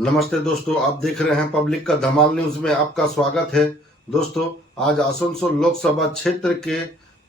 नमस्ते दोस्तों, आप देख रहे हैं पब्लिक का धमाल न्यूज में आपका स्वागत है। दोस्तों, आज आसनसोल लोकसभा क्षेत्र के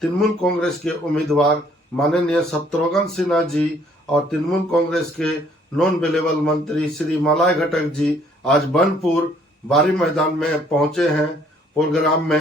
तृणमूल कांग्रेस के उम्मीदवार माननीय शत्रुघ्न सिन्हा जी और तृणमूल कांग्रेस के नॉन अवेलेबल मंत्री श्री मलाय घटक जी आज बनपुर बारी मैदान में पहुंचे हैं। प्रोग्राम में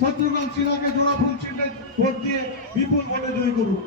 শত্রুঘ্ন সিনহাকে জোড়া ফুল চিহ্নে ভোট দিয়ে বিপুল ভোটে জয়ী করুন।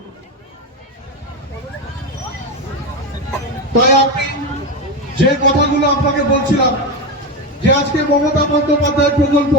তাই আমি যে কথাগুলো আপনাকে বলছিলাম যে আজকে মমতা বন্দ্যোপাধ্যায়ের প্রকল্প,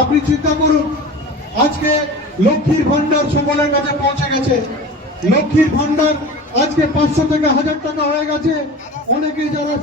আপনি চিন্তা করুন, আজকে লক্ষ্মীর ভান্ডার সকলের কাছে পৌঁছে গেছে। লক্ষ্মীর ভান্ডার আজকে 500 থেকে 1000 টাকা হয়ে গেছে। অনেকে যারা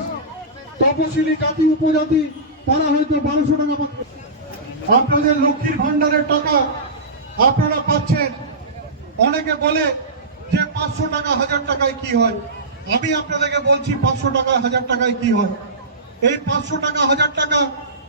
তপশিলি জাতি উপজাতি তারা হয়তো 1200 টাকা পাচ্ছে। আপনাদের লক্ষ্মীর ভান্ডারের টাকা আপনারা পাচ্ছেন। অনেকে বলে যে 500 টাকা 1000 টাকায় কি হয়। আমি আপনাদেরকে বলছি 500 টাকা 1000 টাকায় কি হয়। এই 500 টাকা 1000 টাকা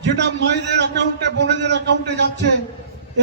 যেটা মায়েদের অ্যাকাউন্টে বোনেদের অ্যাকাউন্টে যাচ্ছে,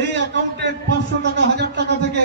এই অ্যাকাউন্টে 500 টাকা 1000 টাকা থেকে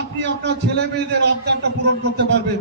আপনি আপনার ছেলে মেয়েদের আবদারটা পূরণ করতে পারবেন,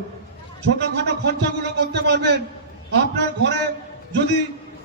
ছোটখাটো খরচাগুলো করতে পারবেন। আপনার ঘরে যদি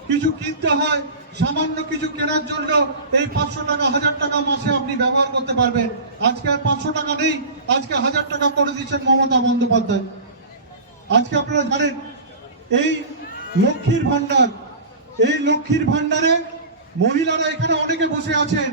কিছু কিনতে হয়, সামান্য কিছু কেনার জন্য এই 500 টাকা 1000 টাকা মাসে আপনি ব্যবহার করতে পারবেন। আজকে আর 500 টাকা নেই, আজকে 1000 টাকা করে দিচ্ছেন মমতা বন্দ্যোপাধ্যায়। আজকে আপনারা জানেন এই লক্ষ্মীর ভান্ডার, এই লক্ষ্মীর ভান্ডারে মহিলারা এখানে অনেকে বসে আছেন।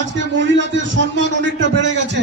আজকে মহিলাদের সম্মান অনেকটা বেড়ে গেছে।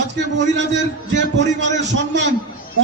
আজকে মহিলাদের যে পরিবারের সম্মান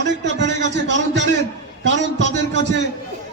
অনেকটা বেড়ে গেছে। কারণ জানেন, কারণ তাদের কাছে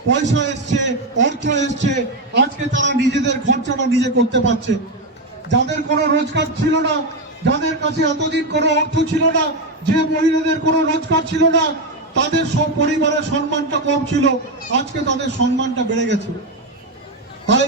পয়সা এসছে, অর্থ এসছে। আজকে তারা নিজেদের খরচাটা নিজে করতে পারছে। যাদের কোনো রোজগার ছিল না, যাদের কাছে এতদিন কোনো অর্থ ছিল না, যে মহিলাদের কোনো রোজগার ছিল না, তাদের সব পরিবারের সম্মানটা কম ছিল, আজকে তাদের সম্মানটা বেড়ে গেছে। তাই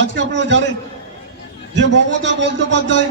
আজকে আপনারা জানেন যে মমতা বন্দ্যোপাধ্যায়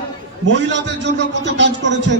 মহিলাদের জন্য কত কাজ করেছেন।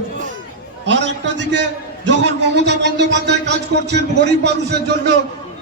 আর একটা দিকে যখন মমতা বন্দ্যোপাধ্যায় কাজ করছেন গরিব মানুষের জন্য,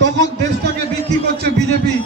তখন দেশটাকে বিক্রি করছে বিজেপি।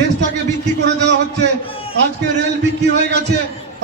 দেশটাকে বিক্রি করে দেওয়া হচ্ছে। আজকে রেল বিক্রি হয়ে গেছে,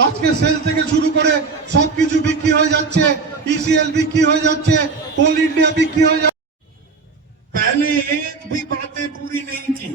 আজকে সেল থেকে শুরু করে সবকিছু বিক্রি হয়ে যাচ্ছে। ইসিএল বিক্রি হয়ে যাচ্ছে, কোল इंडिया বিক্রি হয়ে যাচ্ছে। पहले एक भी बातें पूरी नहीं की।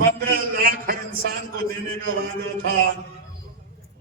15 लाख हर इंसान को देने का वादा था,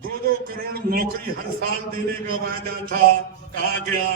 2-2 करोड़ नौकरी हर साल देने का वादा था, कहा गया।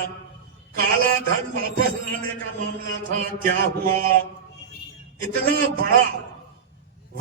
काला धन वापस लाने का मामला था, क्या हुआ? इतना बड़ा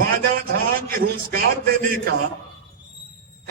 वादा था कि रोजगार देने का,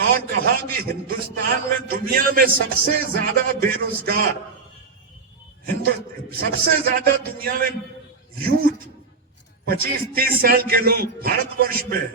और कहा कि हिंदुस्तान में दुनिया में सबसे ज्यादा बेरोजगार, सबसे ज्यादा दुनिया में यूथ 25-30 साल के लोग भारतवर्ष में।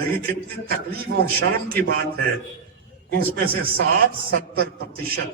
लेकिन कितनी तकलीफ और शर्म की बात है कि उसमें से 60-70%,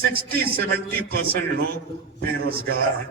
60-70% लोग बेरोजगार हैं।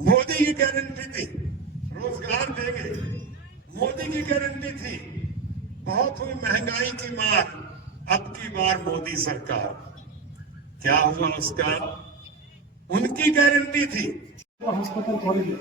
मोदी की गारंटी थी रोजगार देंगे, मोदी की गारंटी थी। बहुत हुई महंगाई की मार, अब की बार मोदी सरकार, क्या हुआ उसका? उनकी গ্যারান্টি थी। হাসপাতাল করেনি,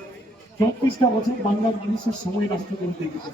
24টা বছর বাংলার মানুষের সময় নষ্ট করে দিয়ে গেছে,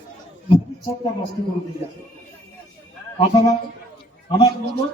ভবিষ্যৎটা নষ্ট করে দিয়ে গেছে। আপনারা আমার অনুরোধ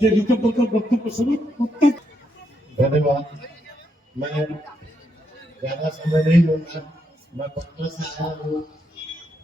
যে ঋতব্রত বক্তব্য শুনুন। প্রত্যেক धन्यवाद। मैं ज्यादा समय नहीं लूंगा। मैं पटना से आया हूँ।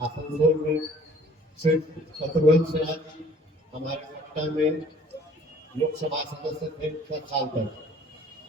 आसनसोल में सिर्फ शत्रुघ्न सिन्हा हमारे पटना में लोकसभा सदस्य थे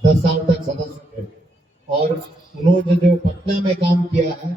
10 साल तक सदस्य थे, और उन्होंने जो पटना में काम किया है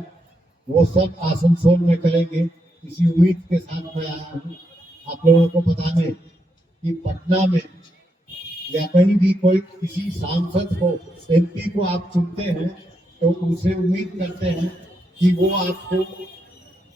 वो सब आसनसोल में करेंगे, इसी उम्मीद के साथ मैं आया हूँ आप लोगों को बताने कि पटना में या कहीं भी कोई किसी सांसद को, एमपी को आप चुनते हैं तो उनसे उम्मीद करते हैं कि वो आपको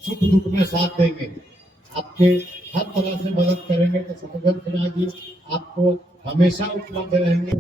सुख दुख में साथ देंगे, आपके हर तरह से मदद करेंगे। तो शत्रुघ्न सिन्हा जी आपको हमेशा उपलब्ध रहेंगे।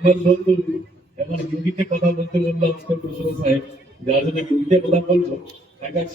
আমার বন্ধু এবার হিন্দিতে কথা বলতে বললাম उसको दूसरों से যার জন্য হিন্দিতে কথা বলবো। अगर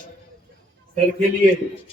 सर के लिए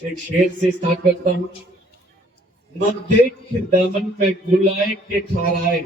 एक शेर से स्टार्ट करता हूँ। मत देख के दामन में गुलाए के खाराए,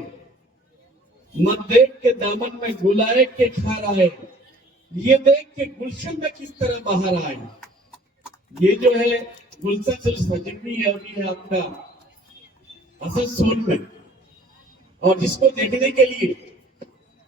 मत देख के दामन में गुलाए के खाराए, ये देख के गुलशन में किस तरह बाहर आए। ये जो है मुल्सलसल सजनी अभी है आपका आसनसोल में, और जिसको देखने के लिए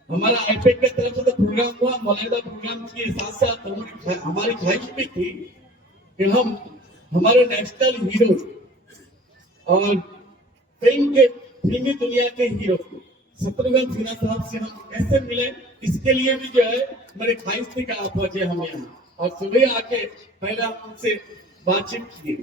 हमारा आईपैड की तरफ से तो प्रोग्राम हुआ, मौलाना प्रोग्राम के साथ साथ हमारी ख्वाहिश भी थी कि हम हमारे नेशनल हीरो और फिल्मी दुनिया के हीरो शत्रुघ्न सिन्हा साहब से हम कैसे मिले, इसके लिए भी जो है मेरी ख्वाहिश थी कि आप पहुंचे हम यहाँ, और सुबह आके पहले हम उनसे बातचीत की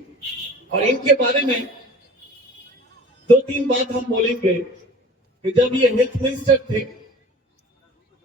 और इनके बारे में 2-3 बात हम बोलेंगे कि जब ये हेल्थ मिनिस्टर थे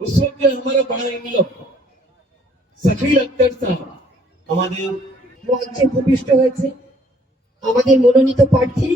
उस वक्त जो हमारा बड़ा इनलो शकील अख्तर साहब আমাদের মঞ্চে ভূমিষ্ঠ হয়েছে আমাদের মনোনীত প্রার্থী,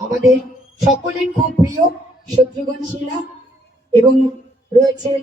আমাদের সকলের খুব প্রিয় শত্রুঘ্ন সিনহা, এবং রয়েছেন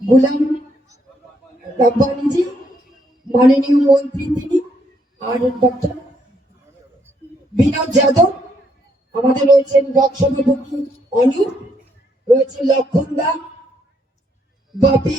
গুলাম রব্বানীজি, মাননীয় মন্ত্রী তিনি, আর ডক্টর বিনোদ যাদব, আমাদের রয়েছেন ব্লক সভাপতি অনুপ, রয়েছে লক্ষণ দা, বাপি,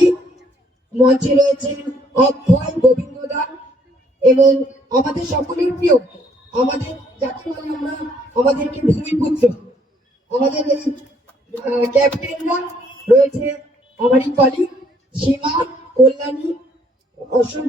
মঞ্চে রয়েছেন অক্ষয়, গোবিন্দ দা, এবং আমাদের সকলের প্রিয়, আমাদের যাকে বলে আমরা আমাদেরকে ভূমিপুত্র, আমাদের এই ক্যাপ্টেনরা রয়েছে, আমারই কলিগ সীমা, কল্যাণী, অশোক,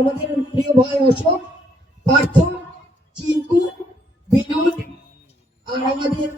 আমাদের প্রিয় ভাই অশোক, পার্থ, চিঙ্কু, বিনোদ, আর আমাদের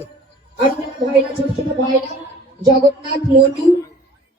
আরো যারা ভাইরা, ছোট ছোট ভাইরা, জগন্নাথ, মনু,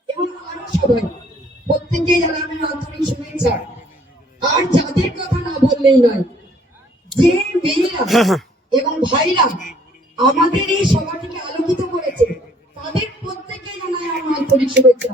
এবং আরো সবাই, প্রত্যেকে জানাবেন আন্তরিক শুভেচ্ছা। আর যাদের কথা না বললেই নয়, যে মেয়েরা এবং ভাইরা আমাদের এই সভাটিকে আলোকিত করেছে, তাদের প্রত্যেকে জানাই আমার আন্তরিক শুভেচ্ছা।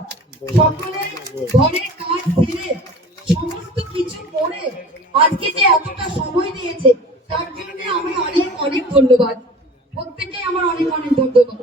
সকলে ঘরের কাজ ছেড়ে সমস্ত কিছু করে আজকে যে এতটা সময় দিয়েছে, তার জন্য আমি অনেক অনেক ধন্যবাদ, প্রত্যেকে আমার অনেক অনেক ধন্যবাদ।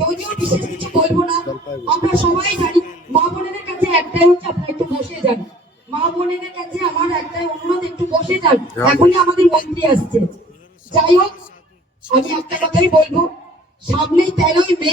যদিও বিশেষ কিছু বলবো না, আমরা সবাই জানি মা বোনেদের কাছে একটাই হচ্ছে, আপনারা একটু বসে যান। মা বোনেদের কাছে আমার একটাই অনুরোধ, একটু বসে যান, এখনই আমাদের মন্ত্রী আসছে। যাই হোক, আমি একটা কথাই বলবো, সামনেই 13ই মে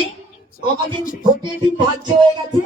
আমাদের ভোটের দিন ধার্য হয়ে গেছে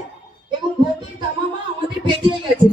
এবং ভোটের দামামা আমাদের পেরিয়ে গেছে।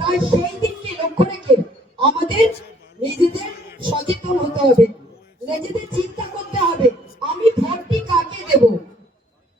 তাই সেই দিনকে লক্ষ্য রেখে আমাদের নিজেদের সচেতন হতে হবে, নিজেদের চিন্তা করতে হবে আমি ভোটটি কাকে দেব,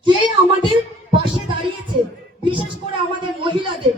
কে আমাদের পাশে দাঁড়িয়েছে। বিশেষ করে আমাদের মহিলাদের,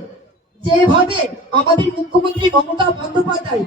যেভাবে আমাদের মুখ্যমন্ত্রী মমতা বন্দ্যোপাধ্যায়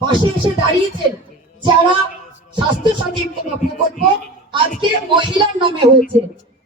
পাশে এসে দাঁড়িয়েছেন, যারা স্বাস্থ্য সাথী প্রকল্প আজকে মহিলার নামে হয়েছে,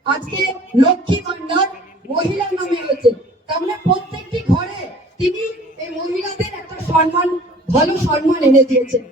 আজকে লক্ষ্মী ভান্ডার মহিলার নামে হয়েছে, তার মানে প্রত্যেকটি ঘরে তিনি এই মহিলাদের একটা সম্মান, ভালো সম্মান এনে দিয়েছেন।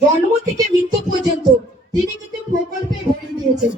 জন্ম থেকে মৃত্যু পর্যন্ত তিনি কিন্তু প্রকল্পে ভরিয়ে দিয়েছেন।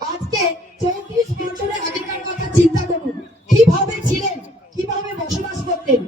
আজকে 34 বছরের আগেকার কথা চিন্তা করুন, কিভাবে ছিলেন, কিভাবে বসবাস করতেন।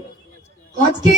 আজকে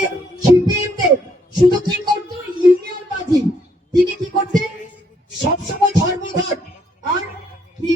সিপিএমদের শুধু কি করতো, ইউনিয়ন বাজি, তিনি কি করতেন, সবসময় ধর্মঘট আর কি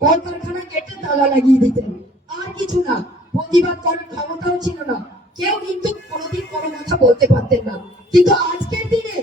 কলকারখানা কেটে তালা লাগিয়ে দিতেন, আর কিছু না। প্রতিবাদ করার ক্ষমতাও ছিল না, কেউ কিন্তু কোনোদিন কোনো কথা বলতে পারতেন না। কিন্তু আজকের দিনে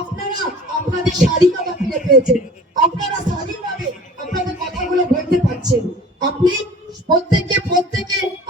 আপনারা আপনাদের স্বাধীনতা ফিরে পেয়েছেন, আপনারা স্বাধীনভাবে আপনাদের কথাগুলো বলতে পারছেন, আপনি প্রত্যেকে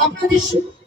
আপনাদের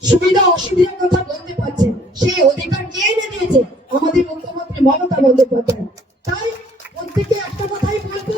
সুবিধা অসুবিধার কথা বলতে পারছেন। সেই অধিকার কে এনে দিয়েছে? আমাদের মুখ্যমন্ত্রী মমতা বন্দ্যোপাধ্যায়। তাই প্রত্যেকে একটা কথাই বলবো,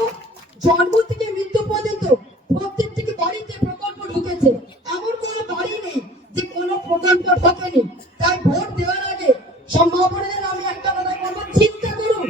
জন্ম থেকে মৃত্যু পর্যন্ত প্রত্যেকটি বাড়িতে প্রকল্প ঢুকেছে, এমন কোনো বাড়ি নেই যে কোনো প্রকল্প ঢোকেনি। তাই ভোট দেওয়ার আগে সম্ভাবনাদের আমি একটা কথা বলবো, চিন্তা করুন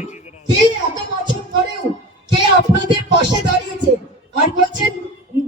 কে এত বছর পরেও কে আপনাদের পাশে দাঁড়িয়েছে। আর বলছেন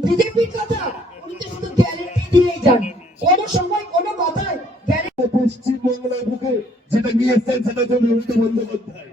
বিজেপির কথা, উনি তো শুধু গ্যারেন্টি দিয়েই যান, কোনো সময় কোনো কথায় পশ্চিমবাংলার বুকে যেটা নিয়ে এসছেন সেটা হচ্ছে মমতা বন্দ্যোপাধ্যায়।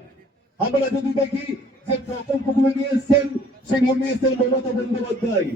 আমরা যদি দেখি যে প্রকল্পগুলো নিয়ে এসছেন, সেগুলো নিয়ে এসছেন মমতা বন্দ্যোপাধ্যায়।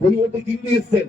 পরিবর্তে কি নিয়ে এসছেন?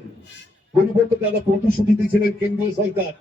পরিবর্তে তারা প্রতিশ্রুতি দিয়েছিলেন কেন্দ্রীয় সরকার,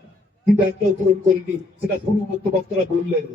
কিন্তু একটাও পূরণ করেনি, সেটা পূর্ববর্তী বক্তারা বললেন।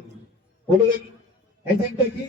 ওনাদের এজেন্ডা কি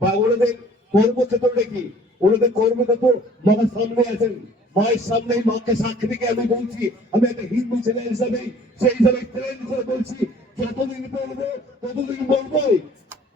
বা ওনাদের কর্মক্ষেত্রটা কি? ওনাদের কর্মক্ষেত্র মায়ের সামনে আছেন, মায়ের সামনে মাকে সাক্ষী রেখে আমি বলছি, আমি একটা হিন্দু ছেলে হিসাবে সেই হিসাবে ট্রেন করে বলছি, যতদিন বলবো ততদিন বলবোই।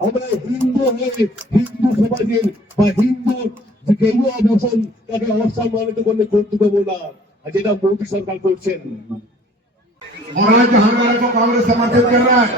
আমরা হিন্দু হয়ে হিন্দু সমাজের বা হিন্দু যে কেউ অবসর তাকে অসম্মানিত করলে করতে দেবো না, আর যেটা মোদী সরকার করছেন। और आज जहानारा को कांग्रेस समर्थित कर रहा है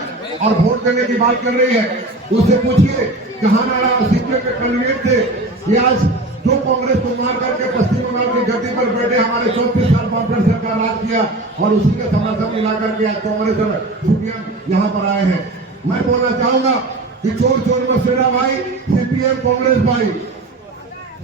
और वोट देने की बात कर रही है, उससे पूछिए जहानारा सीपीएम के कैंडिडेट थे कि आज जो कांग्रेस को मार करके पश्चिम बंगाल की गद्दी पर बैठे हमारे 34 साल कांग्रेस सरकार राज किया और उसी का समर्थन मिला करके आज कांग्रेस और सीपीएम यहाँ पर आए हैं। मैं बोलना चाहूंगा कि चोर चोर में सेना भाई, सीपीएम कांग्रेस भाई,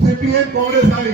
सीपीएम कांग्रेस आई।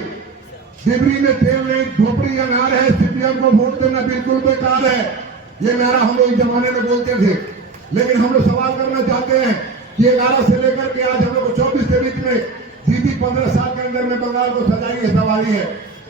डिबरी में तेल नहीं, झोपड़ी अनार है, सीपीएम को वोट देना बिल्कुल बेकार है। ये नारा हम लोग जमाने में बोलते थे, लेकिन हम लोग सवाल करना चाहते हैं कि 11 से लेकर के आज हम लोग 24 के बीच में दीदी 15 साल के अंदर में बंगाल को सजाई है, सवारी है।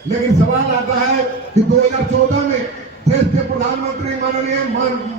लेकिन सवाल आता है कि 2014 में देश के प्रधानमंत्री माननीय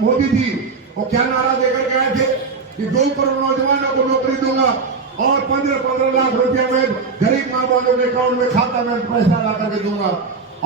मोदी जी वो क्या नारा देकर गए थे कि 2 करोड़ नौजवानों को नौकरी दूंगा और 15-15 लाख रुपया में गरीब माँ बापों के अकाउंट में खाता में पैसा ला करके दूंगा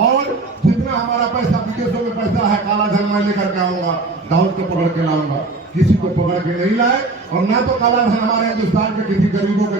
और जितना हमारा पैसा विदेशों में पैसा है काला धन मैं लेकर के आऊंगा, दाऊद को पकड़ के लाऊंगा। किसी को पकड़ के नहीं लाए और ना तो काला धन हमारे हिंदुस्तान के किसी गरीबों के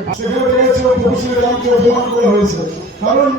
কারণ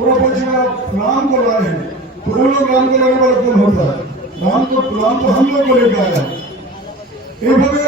ওরা বলছে না राम को लाए हैं, तो वो लोग राम को लाने वाला कौन होता है? राम तो हम लोग को लेकर आया। এইভাবে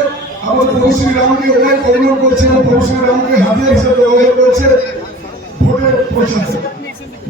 আমাদের প্রভু শ্রীরামকে অনেক অভিনয় করছে, প্রভু শ্রীরামকে হাতিয়ার হিসেবে ব্যবহার করছে ভোটের প্রচারে।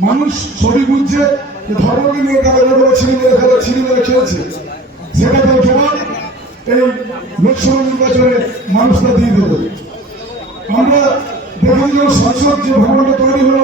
মানুষ সবই বুঝছে যে ধর্মকে নিয়ে তারা যেভাবে ছিনিমিনি খেলছে, সেটা তার জবাব এই লোকসভা নির্বাচনে মানুষরা দিয়ে দেবে। আমরা দেখেছি যে সংসদ যে ভবনটা তৈরি হলো,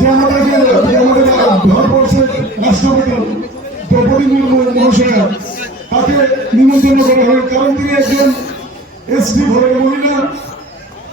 যে আমাদের ভারতবর্ষের রাষ্ট্রপতি দ্রৌপদী মুর্মু মহাশয়া তাকে নিমন্ত্রণ করা হলো, কারণ তিনি একজন এসটি ঘরের মহিলা,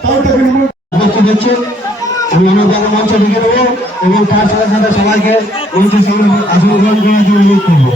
তাই তাকে নিমন্ত্রণ। আমি আমার মঞ্চ লিখে দেবো এবং তার সাথে সাথে সবাইকে আসন গ্রহণ করার জন্য অনুরোধ করবো।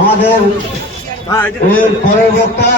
আমাদের এর পরের বক্তা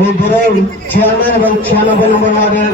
এই দলের চেয়ারম্যান এবং 96 নম্বর ওয়ার্ডের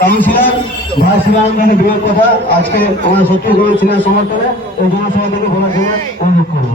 কাউন্সিলর ভাই শ্রীরামদাসের বিয়ের কথা আজকে আমার শত্রুঘ্ন সিনহার সমর্থনে এই জনসভা থেকে বলার জন্য অনুরোধ করবো।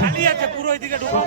খালি আছে পুরো এদিকে ঢোকা